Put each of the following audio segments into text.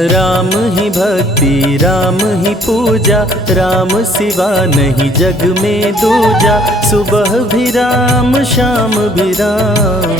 राम ही भक्ति राम ही पूजा, राम सिवा नहीं जग में दूजा। सुबह भी राम शाम भी राम,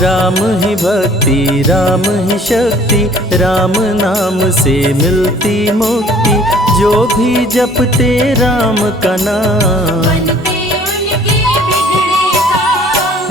राम ही भक्ति राम ही शक्ति, राम नाम से मिलती मुक्ति। जो भी जपते राम का नाम,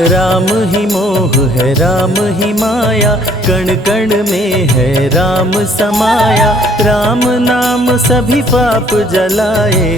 राम ही मोह है राम ही माया, कण कण में है राम समाया। राम नाम सभी पाप जलाए,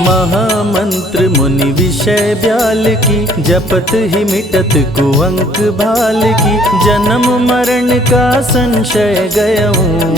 महामंत्र मुनि विषय ब्याल की, जपत ही मिटत कुअंक भाल की। जन्म मरण का संशय गयऊं,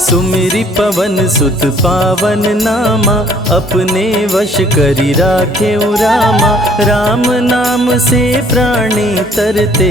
सुमिरि पवन सुत पावन नामा। अपने वश करी राखे रामा, राम नाम से प्राणी तरते।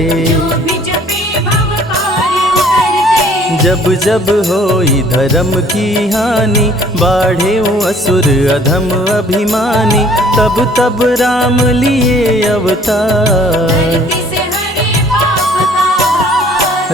जब जब होई धर्म की हानि, बाढ़े असुर अधम अभिमानी। तब तब राम लिए अवतार,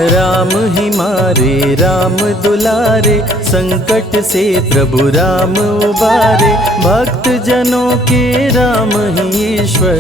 राम ही मारे राम दुलारे। संकट से प्रभु राम उबारे, भक्त जनों के राम ही ईश्वर।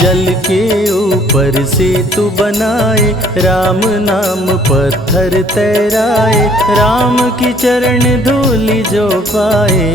जल के ऊपर सेतु बनाए, राम नाम पत्थर तैराए। राम की चरण धूलि जो पाए,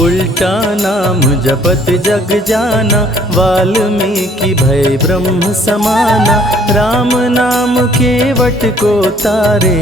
उल्टा नाम जपत जग जाना। वाल्मीकि भय ब्रह्म समाना, राम नाम के वट को तारे।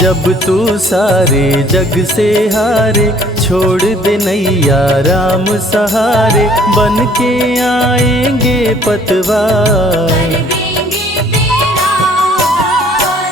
जब तू सारे जग से हारे, छोड़ दे नैया राम सहारे। बन के आएंगे पतवार,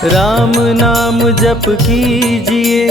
राम नाम जप कीजिए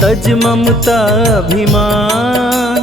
तज ममता अभिमान।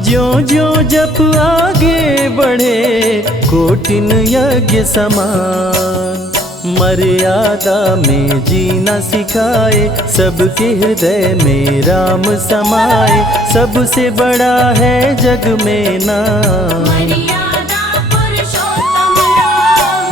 ज्यों ज्यों जप आगे बढ़े, कोटिन यज्ञ समान। मर्यादा में जीना सिखाए, सबके हृदय में राम समाए। सबसे बड़ा है जग में नाम,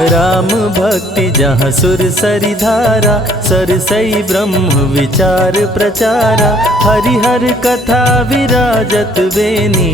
राम भक्ति जहाँ सुर सरि धारा। सरसई ब्रह्म विचार प्रचारा, हरिहर कथा विराजत बेनी।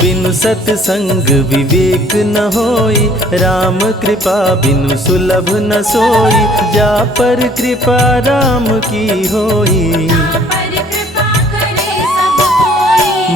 बिनु सत्संग विवेक न होई, राम कृपा बिनु सुलभ न सोई। जा पर कृपा राम की होई,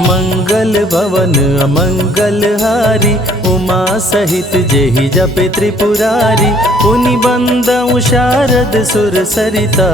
मंगल भवन अमंगल हारी। उमा सहित जेहि जपे त्रिपुरारी, पुनि बंदउ शारद सुर सरिता।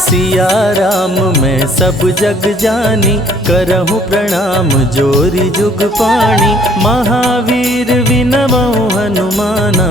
सिया राम मैं सब जग जानी, करहूँ प्रणाम जोरी जुग पाणी। महावीर विनवऊँ हनुमाना,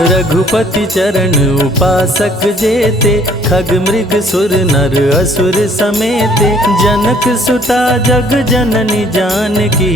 रघुपति चरण उपासक जेते। खग मृग सुर नर असुर समेते, जनक सुता जग जननी जानकी।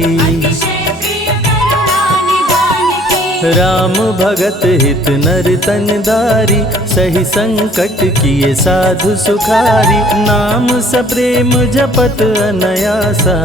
राम भगत हित नर तन दारी, सही संकट किए साधु सुखारी। नाम सप्रेम जपत अनयासा,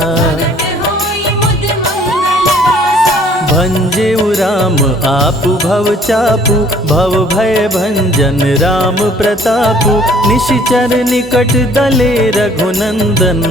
भंजेउ राम आपु भव चापु। भव भय भंजन राम प्रतापु, निशिचर निकट दले रघुनंदन।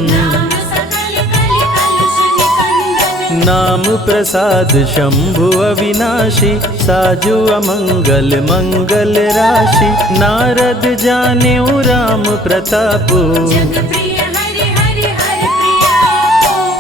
नाम प्रसाद शंभु अविनाशी, साजु अमंगल मंगल राशि। नारद जानेउ राम प्रतापु,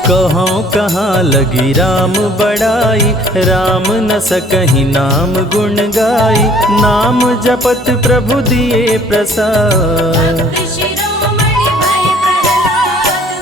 कहाँ कहाँ लगी राम बड़ाई। राम न सकहि नाम गुण गाई, नाम जपत प्रभु दिए प्रसाद।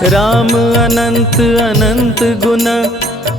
राम अनंत अनंत गुण,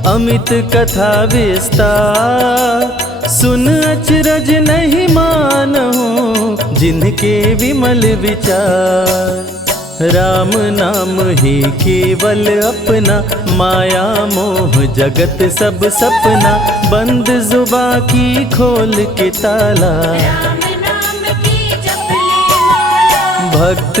अमित कथा विस्तार। सुन अचरज नहीं मानहु, जिनके विमल विचार। राम नाम ही केवल अपना, माया मोह जगत सब सपना, बंद जुबा की खोल के ताला, राम नाम की जप ले माला। भक्त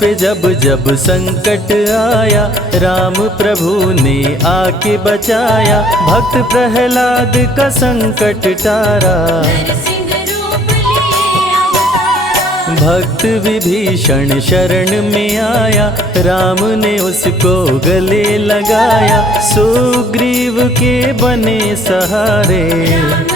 पे जब जब संकट आया, राम प्रभु ने आके बचाया, भक्त प्रहलाद का संकट टारा, नरसिंह रूप लिए अवतारा। भक्त विभीषण शरण में आया, राम ने उसको गले लगाया, सुग्रीव के बने सहारे, राम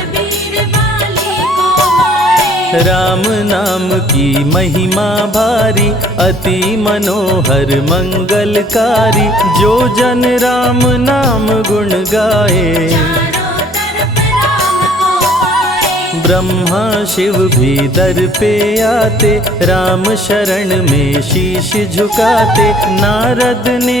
वीर बाली को मारे। राम नाम की महिमा भारी, अति मनोहर मंगलकारी, जो जन राम नाम गुण गाए, चारों तरफ राम को पाए। ब्रह्मा शिव भी दर पे आते, राम शरण में शीश झुकाते, नारद ने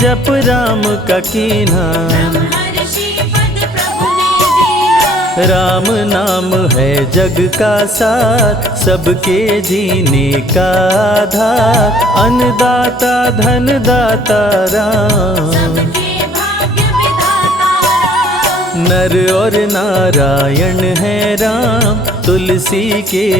जप राम का कीन्हा, ब्रह्मर्षि पद प्रभु ने दीना। राम नाम है जग का सार, सबके जीने का आधार, अन्नदाता धनदाता राम, सबके भाग्य विधाता राम। नर और नारायण है राम, तुलसी के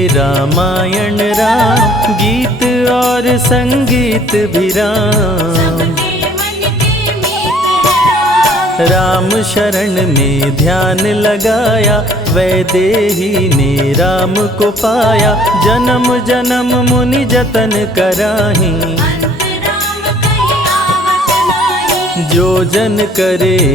रामायण राम, गीत और संगीत भी राम, सबके मन के मीत है राम। राम शरण में ध्यान लगाया, वैदेही ने राम को पाया, जन्म जन्म मुनि जतन कराही, अंत राम कहीं आवत नाही। जो जन करे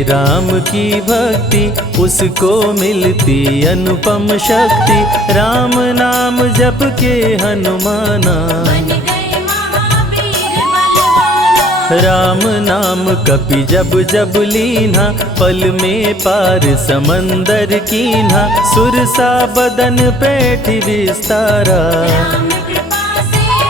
राम की भक्ति, उसको मिलती अनुपम शक्ति, राम नाम जप के हनुमाना, बन गए महावीर बलवाना। राम नाम कपि जब जब लीन्हा, पल में पार समंदर कीन्हा, सुरसा बदन पैठ विस्तारा, राम कृपा से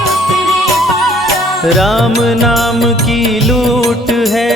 उतरे पारा। राम नाम की लूट है,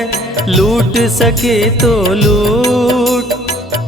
लूट सके तो लूट,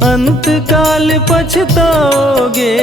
अंत काल पछताओगे,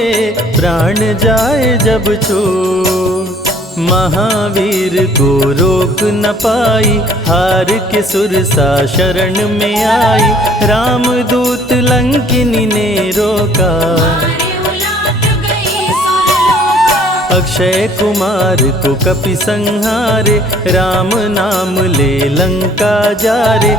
प्राण जाए जब छूट, महावीर को रोक न पाई, हार के सुरसा शरण में आई, रामदूत लंकिनी ने रोका, मारे उलाट गई सुरलोका। अक्षय कुमार को कपि संहारे, राम नाम ले लंका जारे,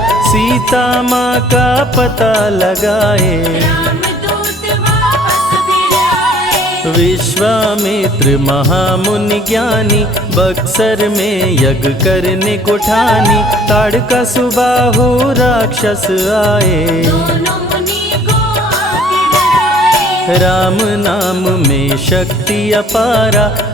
सीता माँ का पता लगाए, रामदूत वापस फिर आए। विश्वामित्र महामुनि ज्ञानी, बक्सर में यज्ञ करने को ठानी, ताड़का सुबाहु राक्षस आए, दोनों मुनि को आके डराए। राम नाम में शक्ति अपारा,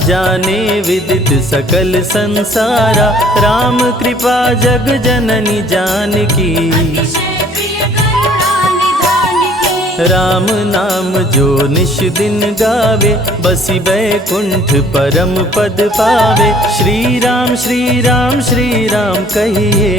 जाने विदित सकल संसारा, राम कृपा जग जननी जानकी, अतिशय प्रिय करुणा निधान की। राम नाम जो निश दिन गावे, बसी बैकुंठ परम पद पावे, श्री राम श्री राम श्री राम जानि कहिए,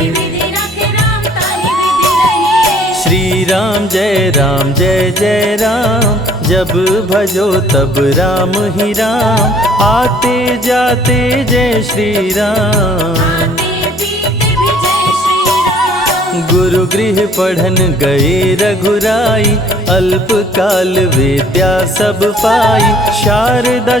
विधि रखे राम ताहि विधि रहिए। श्री राम जय जय राम, जब भजो तब राम ही राम, आते जाते जय श्री राम, आते पीते भी जय श्री राम। गुरु गृह पढ़न गए रघुराई, अल्प काल विद्या सब पाई, शारदा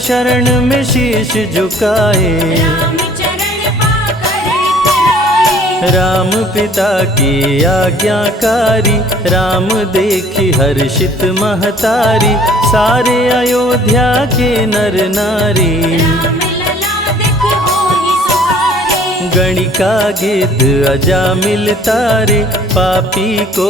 शरण में शीश झुकाए, राम चरण पाकर इतराए। राम पिता की आज्ञाकारी, राम देखी हर्षित महतारी, सारे अयोध्या के नर नारी, राम लला दिख होहि सुखारे। गणिका गिद्ध अजामिल तारे, पापी को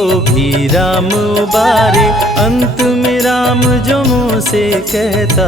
भी राम उबारे, अंत में राम जो मुँह से कहता,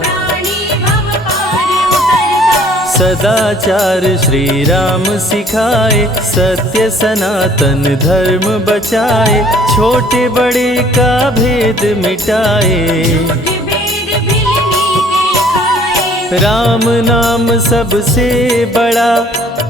प्राणी भव पार उतरता। सदाचार श्री राम सिखाए, सत्य सनातन धर्म बचाए, छोटे बड़े का भेद मिटाए, झूठ भेद भिलनी के खाए। राम नाम सबसे बड़ा,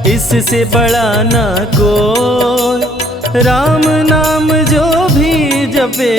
इससे बड़ा ना कोई, राम नाम जो भी जपे,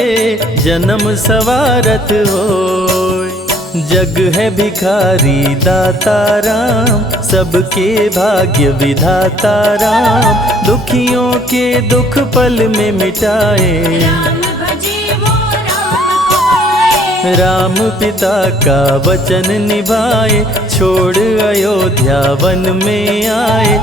जन्म सवारत होय, जग है भिखारी दाता राम, सबके भाग्य विधाता राम, दुखियों के दुख पल में मिटाए। राम भजे वो राम को पाए। राम पिता का वचन निभाए, छोड़ अयोध्या वन में आए,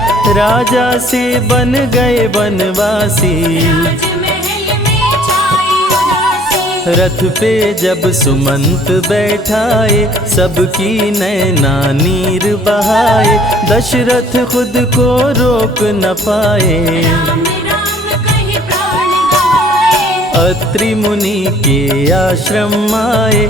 राजा से बन गए वनवासी। राजमहल में छाई उदासी। रथ पे जब सुमंत बैठाए, सबकी नैना नीर बहाए, दशरथ खुद को रोक न पाए। राम राम कहि प्राण गवाए। अत्रि मुनि के आश्रम आए,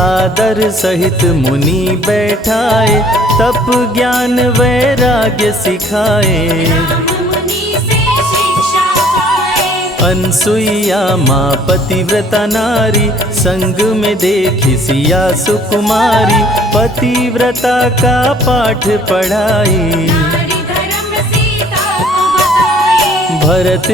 आदर सहित मुनि बैठाए, तप ज्ञान वैराग्य सिखाए। राम मुनि से शिक्षा पाए। अनसुईया माँ पतिव्रता नारी, संग में देखी सिया सुकुमारी, पतिव्रता का पाठ पढ़ाई। नारी धर्म सीता को बताए। भरत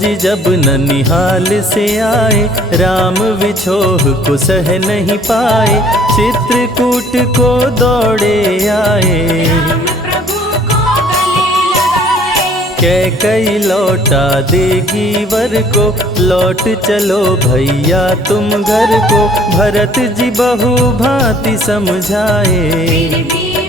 जी जब ननिहाल से आए, राम विछोह को सह नहीं पाए, चित्रकूट को दौड़े आए। राम प्रभु को गले लगाए। कैकई लौटा देगी वर को, लौट चलो भैया तुम घर को, भरत जी बहु भांति समझाए। फिर भी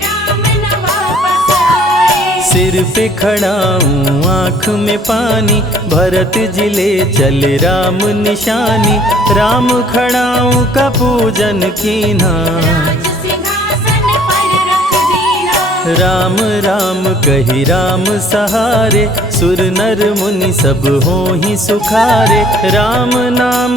राम न वापस आए। सिर पे खड़ाऊं आँख में पानी, भरत जी ले चले राम निशानी, राम खड़ाऊं का पूजन कीना। राज सिंहासन पर रख दीना। राम राम कही राम सहारे, सुर नर मुनि सब हो ही सुखारे, राम नाम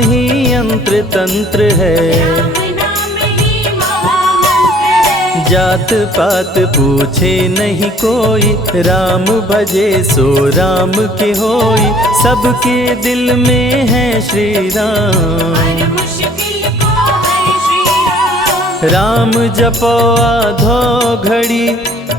ही यंत्र तंत्र है। राम नाम ही महामंत्र है। जात पात पूछे नहीं कोई, राम भजे सो राम के होई, सबके दिल में है श्री राम। हर मुश्किल को हर श्री राम। राम जपो आधो घड़ी,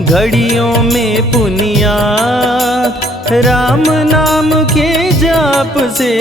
घड़ियों में पुनियात, राम नाम के जाप से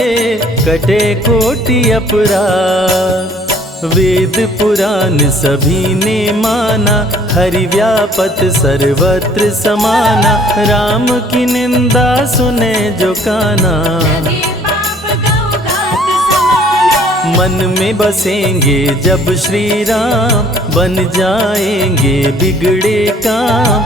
कटे कोटि अपराध। वेद पुराण सभी ने माना, हरि व्यापत सर्वत्र समाना, राम की निंदा सुने जो काना। लगे पाप गौ घात समाना। मन में बसेंगे जब श्री राम, बन जाएंगे बिगड़े काम,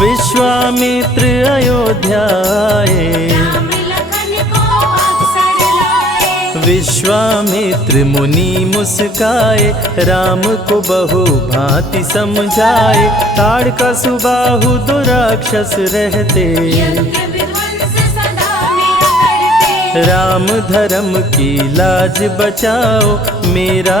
विश्वामित्र अयोध्या आए। राम लखन को अवसर लाए। विश्वामित्र मुनि मुस्काए, राम को बहु भांति समझाए, ताड़का सुबाहु दो राक्षस रहते, यज्ञ विध्वंस सदा मेरा करते। राम धर्म की लाज बचाओ, मेरा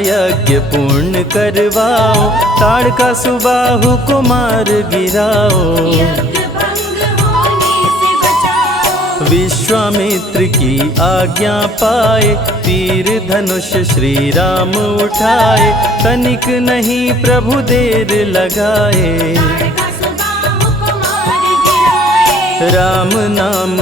यज्ञ पूर्ण करवाओ, ताड़का सुबाहु को मार गिराओ। यज्ञ भंग होने से बचाओ। विश्वामित्र की आज्ञा पाए, तीर धनुष श्री राम उठाए, तनिक नहीं प्रभु देर लगाए। ताड़का सुबाहु को मार गिराए। राम नाम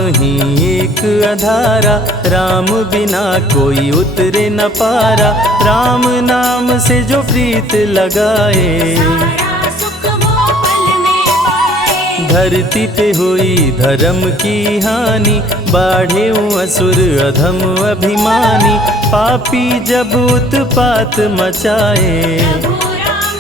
ही एक आधारा, राम बिना कोई उतरे न पारा, राम नाम से जो प्रीत लगाए। सारा सुख वो पल में पाए। धरती पे हुई धर्म की हानि, बाढ़े असुर अधम अभिमानी, पापी जब उत्पात मचाए। प्रभु राम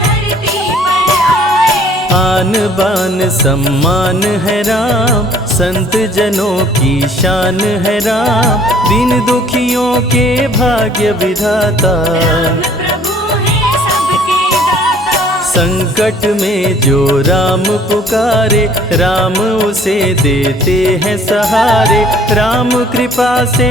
धरती पर आए। आन बान सम्मान है राम, संत जनों की शान है राम, दीन दुखियों के भाग्य विधाता। राम प्रभु है सबके दाता। संकट में जो राम पुकारे, राम उसे देते हैं सहारे, राम कृपा से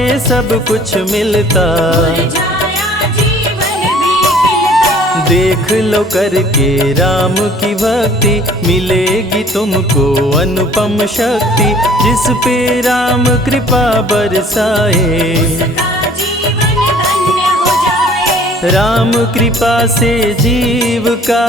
सब कुछ मिलता। मुरझाया जीवन भी खिलता। देख लो करके राम की भक्ति, मिलेगी तुमको अनुपम शक्ति, जिस पे राम कृपा बरसाए। उसका जीवन धन्य हो जाए। राम कृपा से जीव का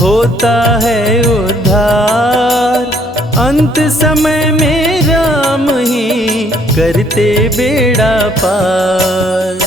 होता है उद्धार, अंत समय में राम ही करते बेड़ा पार।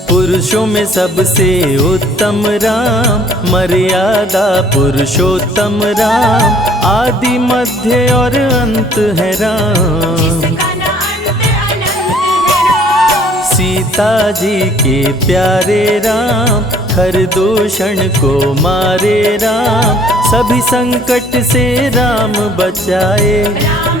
पुरुषों में सबसे उत्तम राम, मर्यादा पुरुषोत्तम राम, आदि मध्य और अंत है राम। जिसका न अंत अनंत है राम। सीता जी के प्यारे राम, हर दूषण को मारे राम, सभी संकट से राम बचाए। राम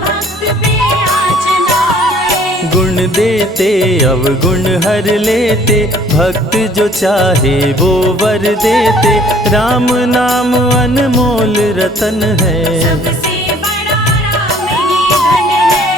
भक्त पे आँच न आए। गुण देते अवगुण हर लेते, भक्त जो चाहे वो वर देते। राम नाम अनमोल रतन है, सबसे बड़ा राम ही धन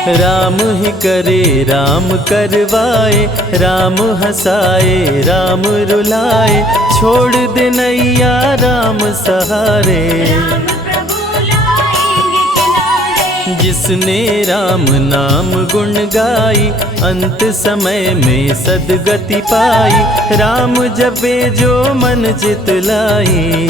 है। राम ही करे राम करवाए, राम हंसाए राम रुलाए, छोड़ दे नैया राम सहारे। राम प्रभु लाएंगे किनारे। जिसने राम नाम गुण गाई, अंत समय में सदगति पाई। राम जपे जो मन चित लाई,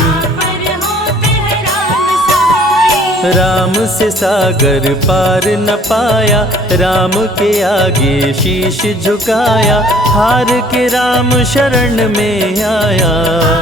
पर होते हैं राम सहाय। राम से सागर पार न पाया, राम के आगे शीश झुकाया। हार के राम शरण में आया,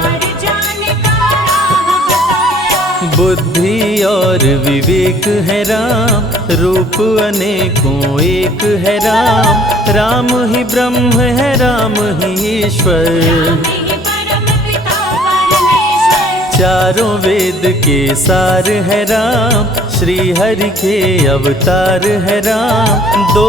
हार जाने का राह बताया। बुद्धि और विवेक है राम, रूप अनेकों एक है राम। राम ही ब्रह्म है राम ही ईश्वर, राम ही परम पिता परमेश्वर। चारों वेद के सार है राम, श्री हरि के अवतार है राम। दो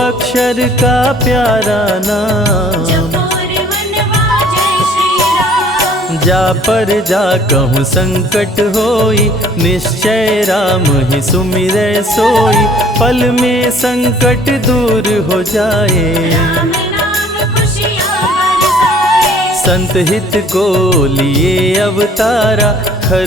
अक्षर का प्यारा नाम, जपोर वनवा जय श्री राम। जा पर जा कहूँ संकट होई, निश्चय राम ही सुमिरै सोई। पल में संकट दूर हो जाए, राम नाम खुशियाँ बरसाए। संत हित को लिए अवतारा, हर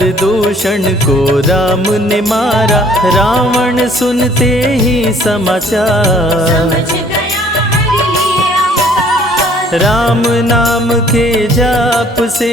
दूषण को राम ने मारा। रावण सुनते ही समाचार, समझ गया हरि लिए अवतार। राम नाम के जाप से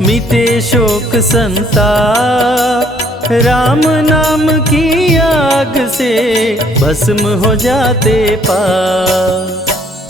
मिटे शोक संताप। राम नाम की आग से भस्म हो जाते पाप।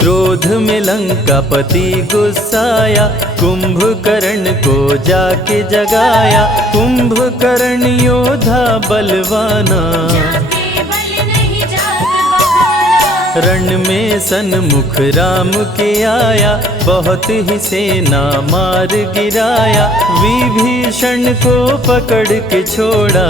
क्रोध में लंकापति गुस्साया, कुंभकर्ण को जाके जगाया। कुंभकर्ण योद्धा बलवाना, जाके बल नहीं जाग बहाना। रण में सन्मुख राम के आया, बहुत ही सेना मार गिराया। विभीषण को पकड़ के छोड़ा,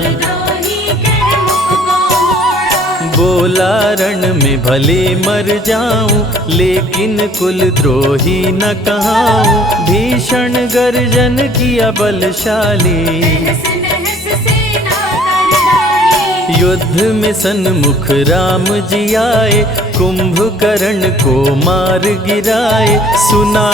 द्रोही कर मुख को मोड़ा। बोला रण में भले मर जाऊं, लेकिन कुल द्रोही न कहाऊं। भीषण गर्जन किया बलशाली, तहस नहस सेना कर डाली। युद्ध में सन्मुख राम जी आए, कुंभकर्ण को मार गिराए। सुना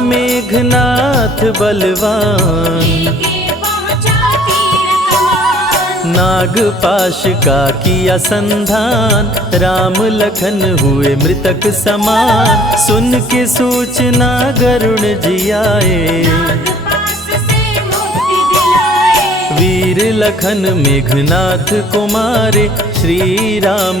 मेघनाथ बलवान, लेके पहुँचा तीर कमान। नागपाश का किया संधान, राम लखन हुए मृतक समान। सुन के सूचना गरुण जी आए, नागपाश से मुक्ति दिलाए। वीर लखन मेघनाथ को मारे। श्री राम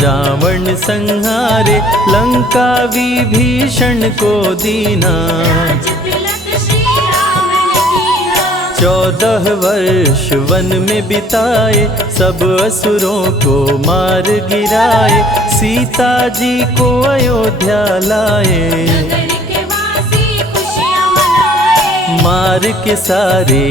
रावण संहारे, लंका विभीषण को दीना। राज तिलक श्री राम ने कीना। 14 वर्ष वन में बिताए, सब असुरों को मार गिराए। सीता जी को अयोध्या लाए, नगर के वासी खुशियाँ मनाए। मार के सारे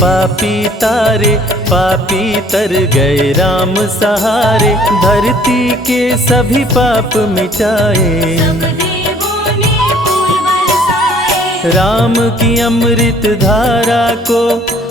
पापी तारे। पापी तर गए राम सहारे, धरती के सभी पाप मिटाए। सब देवों ने फूल बरसाए। राम की अमृत धारा को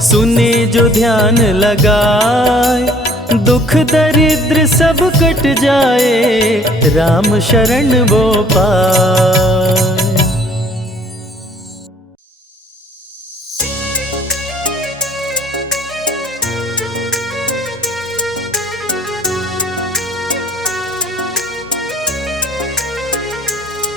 सुने जो ध्यान लगाए। दुख दरिद्र सब कट जाए, राम शरण वो पाए।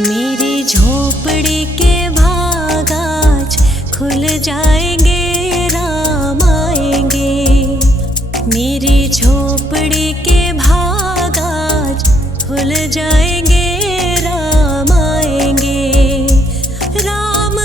मेरी झोपड़ी के भाग आज खुल जाएंगे, राम आएंगे। मेरी झोपड़ी के भाग आज खुल जाएंगे, राम आएंगे। राम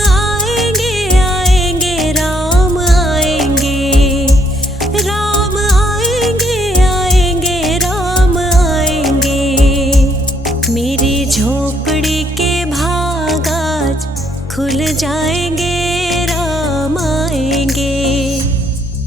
खुल जाएंगे, राम आएंगे।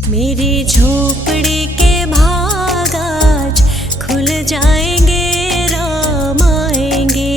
मेरी झोपड़ी के भाग आज खुल जाएंगे, राम आएंगे।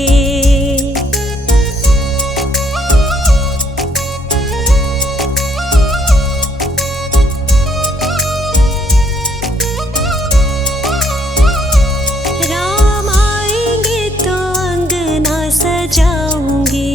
राम आएंगे तो अंगना सजाऊंगी,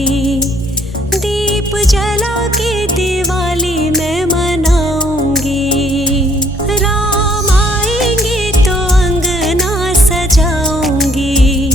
दीप जला के दिवाली मैं मनाऊंगी। राम आएंगे तो अंगना सजाऊंगी,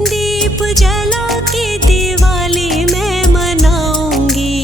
दीप जला के दिवाली मैं मनाऊंगी।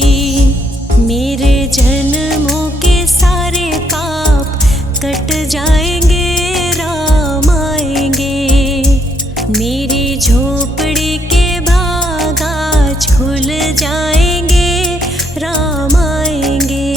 मेरे जन्मों के सारे पाप कट जाएंगे, राम आएंगे। मेरी झोपड़ी के भाग आज खुल जाएंगे, राम आएंगे।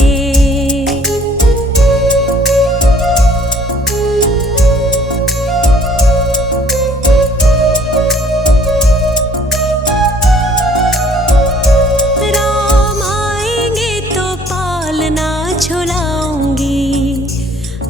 राम आएंगे तो पालना झुलाऊंगी,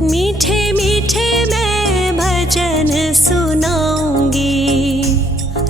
मीठे मीठे मैं भजन सुनाऊंगी।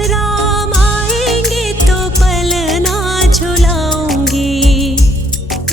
राम आएंगे तो पलना झुलाऊंगी,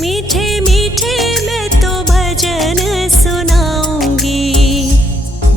मीठे मीठे मैं तो भजन सुनाऊंगी।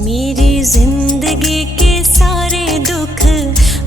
मेरी जिंदगी के सारे दुख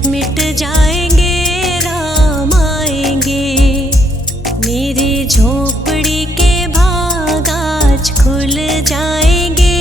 मिट जाएंगे, राम आएंगे। मेरी झोपड़ी के भाग आज खुल जाएंगे,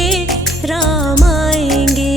राम आएंगे।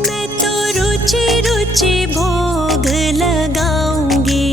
मैं तो रुचि रुचि भोग लगाऊंगी,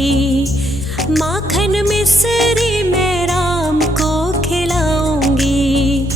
माखन मिश्री मैं राम को खिलाऊंगी।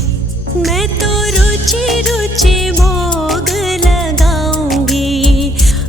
मैं तो रुचि रुचि भोग लगाऊंगी,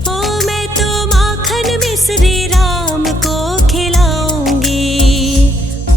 ओ मैं तो माखन मिश्री राम को खिलाऊंगी।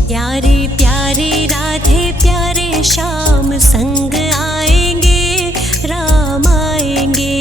प्यारे प्यारे राधे प्यारे श्याम संग आएंगे, राम आएंगे।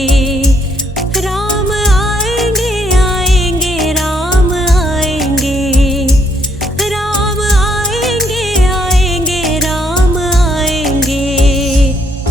राम आएंगे आएंगे राम आएंगे, राम आएंगे आएंगे राम आएंगे।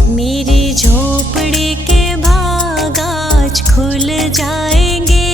मेरी झोपड़ी के भाग आज खुल जाएंगे,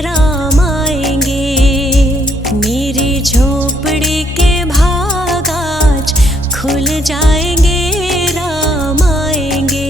राम आएंगे। मेरी झोपड़ी के भाग आज खुल जाएंगे, राम आएंगे।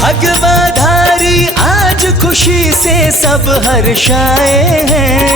भगवाधारी आज खुशी से सब हर्षाए हैं।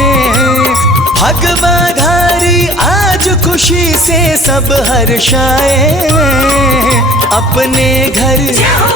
भगवाधारी आज खुशी से सब हर्षाए हैं। अपने घर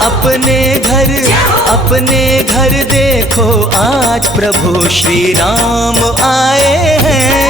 अपने घर अपने घर देखो आज प्रभु श्री राम आए हैं।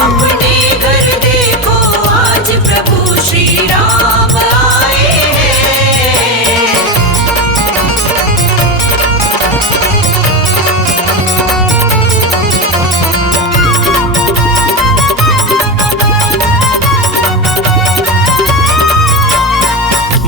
अपने घर देखो आज प्रभु श्री राम आए हैं।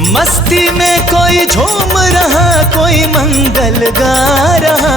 मस्ती में कोई झूम रहा, कोई मंगल गा रहा।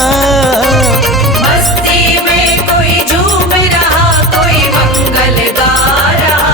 मस्ती में कोई झूम रहा, कोई मंगल गा रहा।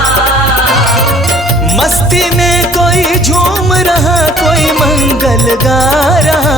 मस्ती में कोई झूम रहा, कोई मंगल गा रहा।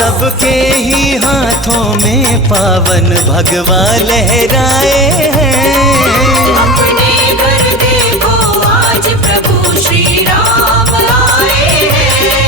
सबके ही हाथों में पावन भगवा लहराए हैं। अपने घर देखो आज प्रभु श्री राम आए हैं।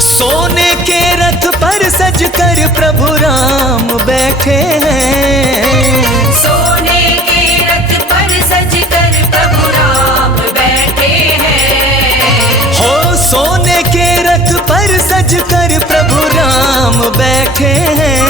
सोने पर सज कर प्रभु राम बैठे हैं। सोने के रथ पर सज कर प्रभु राम बैठे हैं। हो सोने के रथ पर सज कर प्रभु राम बैठे हैं।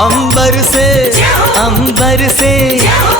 अंबर से अंबर से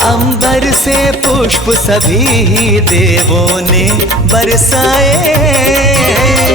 अंबर से पुष्प सभी देवों ने बरसाए।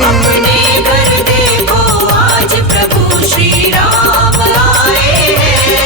अपने घर देखो आज प्रभु श्री राम आए हैं।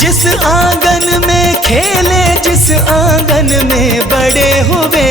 जिस आंगन में खेले, जिस आंगन में बड़े हुए,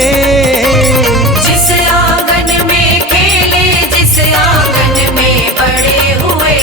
जिस आंगन में खेले, जिस आंगन में बड़े हुए,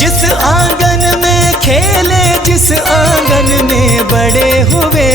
जिस आंगन में खेले, जिस आंगन में बड़े हुए,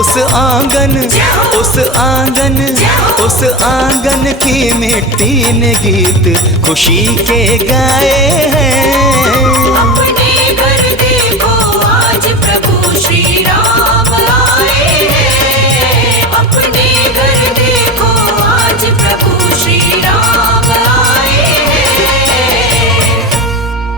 उस आंगन उस आंगन उस आंगन की मिट्टी ने गीत खुशी के गाए हैं।